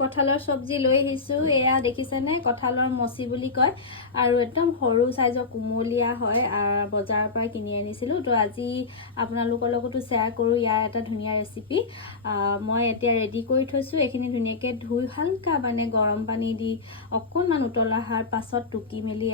কঁঠালৰ চব্জি লৈ আহিছোঁ। এয়া দেখিছেনে, কঁঠালৰ মচি বুলি কয় আৰু একদম সৰু চাইজৰ কুমলীয়া হয়। বজাৰৰ পৰা কিনি আনিছিলোঁ। তো আজি আপোনালোকৰ লগতো শ্বেয়াৰ কৰোঁ ইয়াৰ এটা ধুনীয়া ৰেচিপি। মই এতিয়া ৰেডি কৰি থৈছোঁ। এইখিনি ধুনীয়াকৈ ধুই হালকা মানে গৰম পানী দি অকণমান উতলা অহাৰ পাছত টুকি মেলি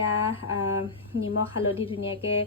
নিমখ হালধি ধুনীয়াকৈ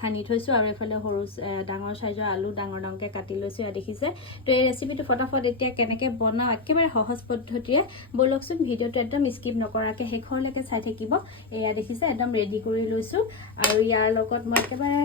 সানি থৈছোঁ আৰু এইফালে সৰু ডাঙৰ চাইজৰ আলু ডাঙৰ ডাঙৰকৈ কাটি লৈছোঁ। এয়া দেখিছে। তো এই ৰেচিপিটো ফটাফট এতিয়া কেনেকৈ বনাওঁ একেবাৰে সহজ পদ্ধতিৰে ব'লকচোন, ভিডিঅ'টো একদম স্কিপ নকৰাকৈ শেষৰলৈকে চাই থাকিব। এয়া দেখিছে একদম ৰেডি কৰি লৈছোঁ আৰু ইয়াৰ লগত মই একেবাৰে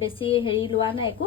বেছি লোৱা নাই একো।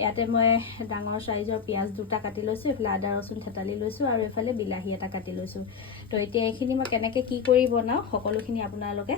ইয়াতে মই ডাঙৰ চাইজৰ পিঁয়াজ দুটা কাটি লৈছোঁ, এইফালে আদা ৰচুন থেতালি লৈছোঁ আৰু এইফালে বিলাহী এটা কাটি লৈছোঁ। তো এতিয়া এইখিনি মই কেনেকৈ কি কৰি বনাওঁ সকলোখিনি আপোনালোকে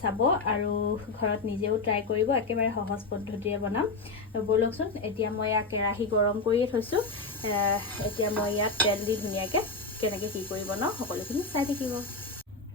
চাব আৰু ঘৰত নিজেও ট্ৰাই কৰিব। একেবাৰে সহজ পদ্ধতিৰে বনাম। ব'লকচোন, এতিয়া মই ইয়াত কেৰাহী গৰম কৰিয়ে থৈছোঁ। এতিয়া মই ইয়াত তেল দি ধুনীয়াকৈ কেনেকৈ কি কৰি বনাওঁ সকলোখিনি চাই থাকিব।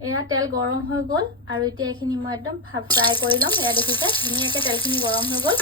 এয়া তেল গৰম হৈ গ'ল আৰু এতিয়া এইখিনি মই একদম ফ্ৰাই কৰি ল'ম। এয়া দেখিছে ধুনীয়াকৈ তেলখিনি গৰম হৈ গ'ল।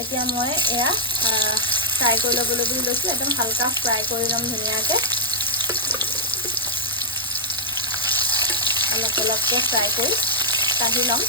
এতিয়া মই এয়া ফ্ৰাই কৰি ল'বলৈ বুলি লৈছোঁ। একদম হালকা ফ্ৰাই কৰি ল'ম ধুনীয়াকৈ, অলপকৈ ফ্ৰাই কৰি কাঢ়ি ল'ম।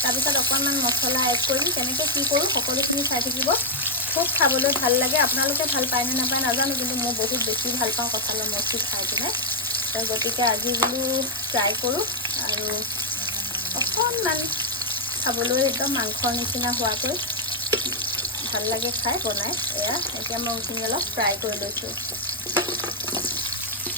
তাৰপিছত অকণমান মছলা এড কৰিম। কেনেকৈ কি কৰোঁ সকলোখিনি চাই থাকিব। খুব খাবলৈ ভাল লাগে। আপোনালোকে ভাল পায় নে নাপায় নাজানো, কিন্তু মই বহুত বেছি ভাল পাওঁ কঁঠালৰ মচি খাই পিনে। তো গতিকে আজি বোলো ট্ৰাই কৰোঁ আৰু অকণমান খাবলৈ একদম মাংসৰ নিচিনা হোৱাকৈ ভাল লাগে খাই বনাই। এয়া এতিয়া মই এইখিনি অলপ ফ্ৰাই কৰি লৈছোঁ।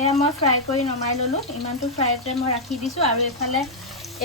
এয়া মই ফ্ৰাই কৰি নমাই ল'লোঁ। ইমানটো ফ্ৰাইতে মই ৰাখি দিছোঁ আৰু এইফালে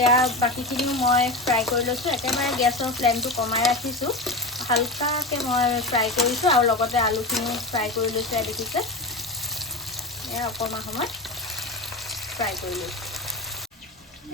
এয়া বাকীখিনিও মই ফ্ৰাই কৰি লৈছোঁ। একেবাৰে গেছৰ ফ্লেমটো কমাই ৰাখিছোঁ। হালকাকৈ মই ফ্ৰাই কৰিছোঁ আৰু লগতে আলুখিনিও ফ্ৰাই কৰি লৈছোঁ। এয়া দেখিছে, এয়া অকণমান সময় ফ্ৰাই কৰি লৈছোঁ।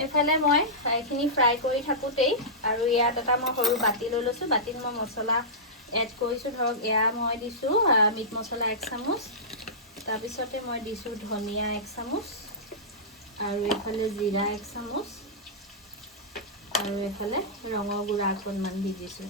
এইফালে মই এইখিনি ফ্ৰাই কৰি থাকোঁতেই আৰু ইয়াত এটা মই সৰু বাতি লৈ লৈছোঁ। বাতিত মই মছলা এড কৰিছোঁ। ধৰক এয়া মই দিছোঁ মিট মছলা 1 চামুচ, তাৰপিছতে মই দিছোঁ ধনিয়া 1 চামুচ আৰু এইফালে জিৰা 1 চামুচ আৰু এইফালে ৰঙৰ গুড়া অকণমান দি দিছোঁ।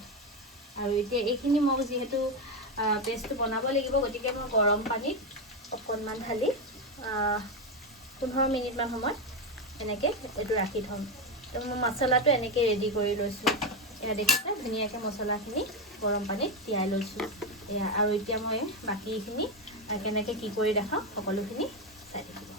আৰু এতিয়া এইখিনি মই যিহেতু পেষ্টটো বনাব লাগিব, গতিকে মই গৰম পানীত অকণমান ঢালি 15 মিনিটমান সময় এনেকৈ এইটো ৰাখি থ'ম। তো মই মছলাটো এনেকৈ ৰেডি কৰি লৈছোঁ। এয়া দেখিছে ধুনীয়াকৈ মছলাখিনি গৰম পানীত তিয়াই লৈছোঁ। এয়া আৰু এতিয়া মই বাকীখিনি কেনেকৈ কি কৰি দেখাওঁ সকলোখিনি চাই থাকিব।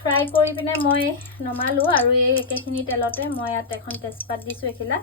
ফ্ৰাই কৰি পিনে মই নমালোঁ আৰু এই একেখিনি তেলতে মই ইয়াত এখন তেজপাত দিছোঁ এখিলা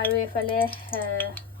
আৰু এইফালে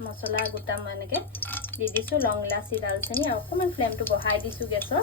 মছলা গোটা মই এনেকৈ দি দিছোঁ, লং ইলাচি ডালচেনি আৰু অকণমান ফ্লেমটো বঢ়াই দিছোঁ গেছৰ।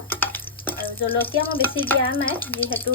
আৰু জলকীয়া মই বেছি দিয়া নাই, যিহেতু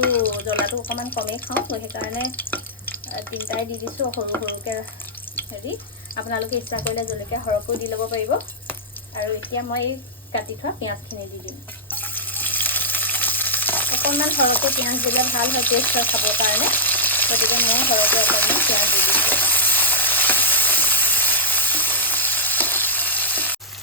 জ্বলাটো অকণমান কমেই খাওঁ, সেইকাৰণে 3টাই দি দিছোঁ সৰু সৰুকৈ আপোনালোকে ইচ্ছা কৰিলে জলকীয়া সৰহকৈ দি ল'ব পাৰিব। আৰু এতিয়া মই এই কাটি থোৱা পিঁয়াজখিনি দি দিম। অকণমান সৰহকৈ পিঁয়াজ দিলে ভাল হয় টেষ্ট হয় খাবৰ কাৰণে, গতিকে মই সৰহকৈ অকণমান পিঁয়াজ দি দিছোঁ।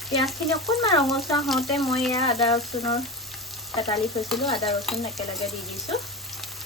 পিঁয়াজখিনি অকণমান ৰঙচুৱা হওঁতে মই এয়া আদা ৰচুনৰ থেতালি থৈছিলোঁ, আদা ৰচুন একেলগে দি দিছোঁ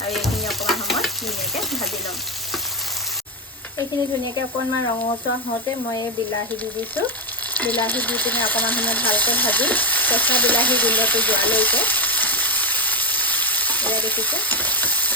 আৰু এইখিনি অকণমান সময় ধুনীয়াকৈ ভাজি ল'ম। এইখিনি ধুনীয়াকৈ অকণমান ৰঙচুৱা হওঁতে মই এই বিলাহী দি দিছোঁ। বিলাহী দি পিনে অকণমান সময় ভালকৈ ভাজিম, কেঁচা বিলাহী গোন্ধটো যোৱালৈকে। এয়া দেখিছে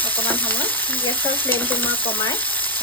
অকণমান সময় গেছৰ ফ্লেমটো মই কমাই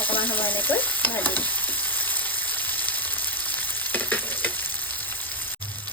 অকণমান সময় এনেকৈ ভাজিম।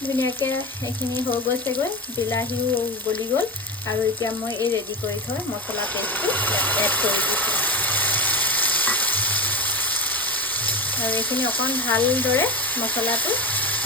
ধুনীয়াকৈ এইখিনি হৈ গৈছেগৈ, বিলাহীও গলি গ'ল আৰু এতিয়া মই এই ৰেডি কৰি থোৱা মছলা পেষ্টটো এড কৰি দিছোঁ আৰু এইখিনি অকণ ভালদৰে মছলাটো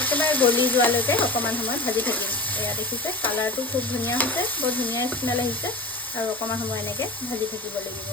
একেবাৰে গলি যোৱালৈকে অকণমান সময় ভাজি থাকিম। এয়া দেখিছে কালাৰটো খুব ধুনীয়া হৈছে, বৰ ধুনীয়া স্মেল আহিছে আৰু অকণমান সময় এনেকৈ ভাজি থাকিব লাগিব।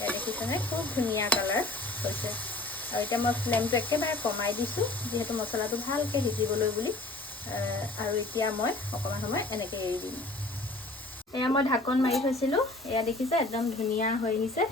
এয়া দেখিছেনে খুব ধুনীয়া কালাৰ হৈছে। আৰু এতিয়া মই ফ্লেমটো একেবাৰে কমাই দিছোঁ, যিহেতু মছলাটো ভালকৈ সিজিবলৈ বুলি। আৰু এতিয়া মই অকণমান সময় এনেকৈ এৰি দিম। এয়া মই ঢাকন মাৰি থৈছিলোঁ। এয়া দেখিছে একদম ধুনীয়া হৈ আহিছে।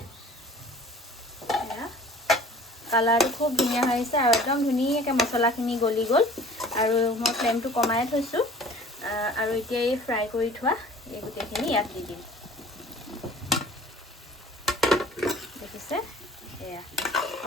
এয়া কালাৰটো খুব ধুনীয়া হৈ আহিছে আৰু একদম ধুনীয়াকৈ মছলাখিনি গলি গ'ল আৰু মই ফ্লেমটো কমাই থৈছোঁ। আৰু এতিয়া এই ফ্ৰাই কৰি থোৱা এই গোটেইখিনি ইয়াত দি দিম। দেখিছে এয়া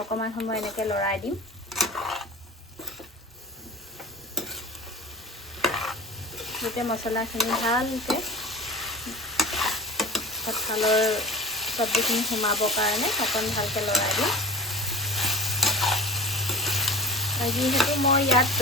অকণমান সময় এনেকৈ লৰাই দিম। গোটেই মছলাখিনি ভালকৈ কঁঠালৰ চব্জিখিনি সোমাবৰ কাৰণে অকণ ভালকৈ লৰাই দিম। যিহেতু মই ইয়াত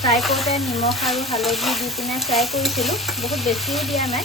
ফ্ৰাই কৰোঁতে নিমখ আৰু হালধি দি পিনে ফ্ৰাই কৰিছিলোঁ, বহুত বেছিও দিয়া নাই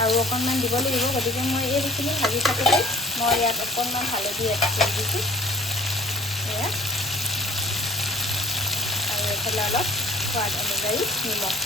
আৰু অকণমান দিব লাগিব। গতিকে মই এইখিনি ভাজি থাকোঁতে মই ইয়াত অকণমান হালধি এড কৰি দিছোঁ এয়া, আৰু এইফালে অলপ সোৱাদ অনুযায়ী নিমখ।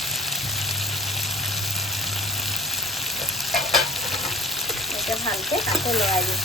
এনেকৈ ভালকৈ আকৌ লৰাই দিম।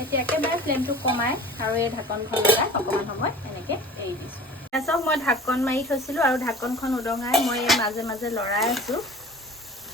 এতিয়া একেবাৰে ফ্লেমটো কমাই আৰু এই ঢাকনখন লগাই অকণমান সময় এনেকৈ এৰি দিছোঁ। চাওক মই ঢাকন মাৰি থৈছিলোঁ আৰু ঢাকনখন উদঙাই মই এই মাজে মাজে লৰাই আছোঁ।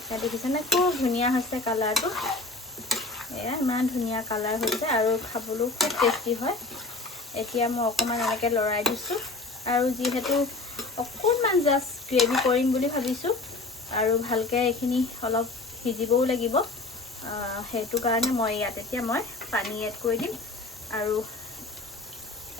এতিয়া দেখিছেনে খুব ধুনীয়া হৈছে কালাৰটো। এয়া ইমান ধুনীয়া কালাৰ হৈছে আৰু খাবলৈও খুব টেষ্টি হয়। এতিয়া মই অকণমান এনেকৈ লৰাই দিছোঁ আৰু যিহেতু অকণমান জাষ্ট গ্ৰেভি কৰিম বুলি ভাবিছোঁ আৰু ভালকৈ এইখিনি অলপ সিজিবও লাগিব, সেইটো কাৰণে মই ইয়াত এতিয়া মই পানী এড কৰি দিম আৰু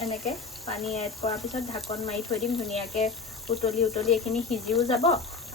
এনেকৈ পানী এড কৰাৰ পিছত ঢাকন মাৰি থৈ দিম। ধুনীয়াকৈ উতলি উতলি এইখিনি সিজিও যাব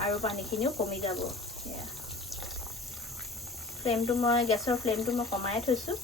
আৰু পানীখিনিও কমি যাব। ফ্লেমটো মই গেছৰ ফ্লেমটো মই কমাই থৈছোঁ।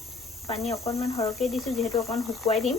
পানী অকণমান সৰহকৈ দিছোঁ, যিহেতু অকণ শুকুৱাই দিম,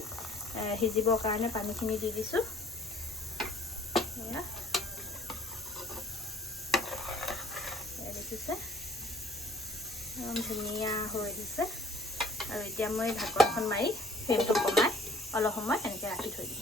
সিজিবৰ কাৰণে পানীখিনি দি দিছোঁ। দেখিছে ধুনীয়া হৈ দিছে আৰু এতিয়া মই ঢাকনখন মাৰি ফ্লেমটো কমাই অলপ সময় এনেকৈ ৰাখি থৈ দিম।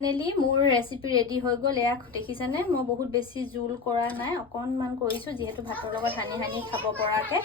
ফাইনেলি মোৰ ৰেচিপি ৰেডি হৈ গ'ল। এয়া দেখিছেনে, মই বহুত বেছি জোল কৰা নাই, অকণমান কৰিছোঁ, যিহেতু ভাতৰ লগত সানি সানি খাব পৰাকৈ।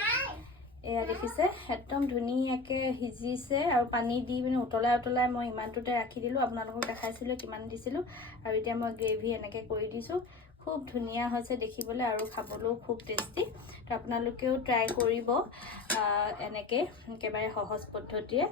এয়া দেখিছে একদম ধুনীয়াকৈ সিজিছে আৰু পানী দি পিনে উতলাই উতলাই মই ইমানটোতে ৰাখি দিলোঁ। আপোনালোকক দেখাইছিলোঁ কিমান দিছিলোঁ আৰু এতিয়া মই গ্ৰেভি এনেকৈ কৰি দিছোঁ। খুব ধুনীয়া হৈছে দেখিবলৈ আৰু খাবলৈও খুব টেষ্টি। তো আপোনালোকেও ট্ৰাই কৰিব এনেকৈ, একেবাৰে সহজ পদ্ধতিৰে।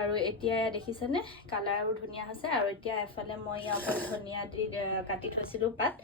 আৰু এতিয়া দেখিছেনে কালাৰো ধুনীয়া হৈছে। আৰু এতিয়া এফালে মই ইয়াৰ ওপৰত ধনিয়া দি কাটি থৈছিলোঁ পাত,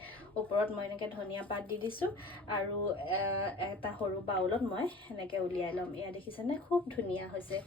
ওপৰত মই এনেকৈ ধনিয়া পাত দি দিছোঁ আৰু এটা সৰু বাউলত মই এনেকৈ উলিয়াই ল'ম। এয়া দেখিছেনে খুব ধুনীয়া হৈছে।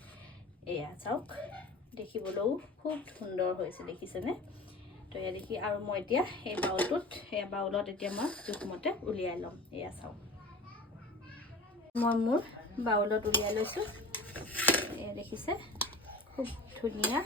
এয়া চাওক দেখিবলৈও খুব সুন্দৰ হৈছে দেখিছেনে। তো এয়া দেখি আৰু মই এতিয়া এই বাউলত এতিয়া মই জোখমতে উলিয়াই ল'ম। এয়া চাওক মই মোৰ বাউলত উলিয়াই লৈছোঁ। এয়া দেখিছে খুব ধুনীয়া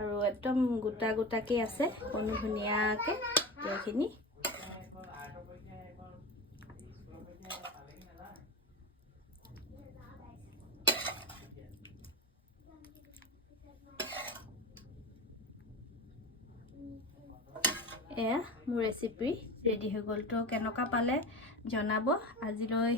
আৰু একদম গোটা গোটাকৈ আছে, কোনো ধুনীয়াকৈ এইখিনি। এয়া মোৰ ৰেচিপি ৰেডি হৈ গ'ল। তো কেনেকুৱা পালে জনাব। আজিলৈ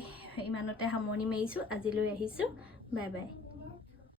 ইমানতে সামৰণি মাৰিছোঁ। আজিলৈ আহিছোঁ, বাই বাই।